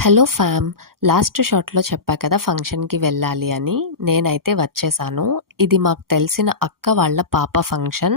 Hello ఫ్యామ్. Last షాట్లో చెప్పా కదా ఫంక్షన్‌కి వెళ్ళాలి అని. నేనైతే వచ్చేసాను. ఇది మాకు తెలిసిన అక్క వాళ్ళ పాప ఫంక్షన్.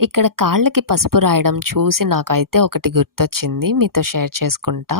ఇక్కడ కాళ్ళకి పసుపు రాయడం చూసి నాకైతే ఒకటి గుర్తొచ్చింది. మీతో షేర్ చేసుకుంటా.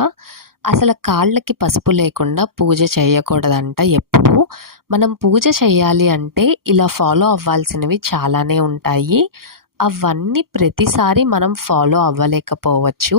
అసలు కాళ్ళకి పసుపు లేకుండా పూజ చేయకూడదంట ఎప్పుడూ. మనం పూజ చేయాలి అంటే ఇలా ఫాలో అవ్వాల్సినవి చాలానే ఉంటాయి. అవన్నీ ప్రతిసారి మనం ఫాలో అవ్వలేకపోవచ్చు.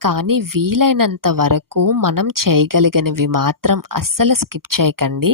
కానీ వీలైనంత వరకు మనం చేయగలిగినవి మాత్రం అస్సలు స్కిప్ చేయకండి.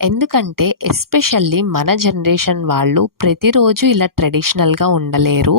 ఎందుకంటే ఎస్పెషల్లీ మన జనరేషన్ వాళ్ళు ప్రతిరోజు ఇలా ట్రెడిషనల్‌గా ఉండలేరు.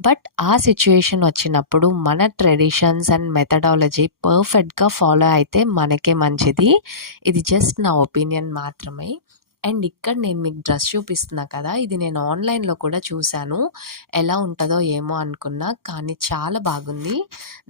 బట్ ఆ సిట్యుయేషన్ వచ్చినప్పుడు మన ట్రెడిషన్స్ అండ్ మెథడాలజీ పర్ఫెక్ట్‌గా ఫాలో అయితే మనకే మంచిది. ఇది జస్ట్ నా ఒపీనియన్ మాత్రమే. అండ్ ఇక్కడ నేను మీకు డ్రెస్ చూపిస్తున్నా కదా! ఇది నేను ఆన్‌లైన్‌లో కూడా చూశాను. ఎలా ఉంటదో ఏమో అనుకున్నా. కానీ చాలా బాగుంది.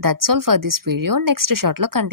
That's all for this video. Next షాట్‌లో కంటిన్యూ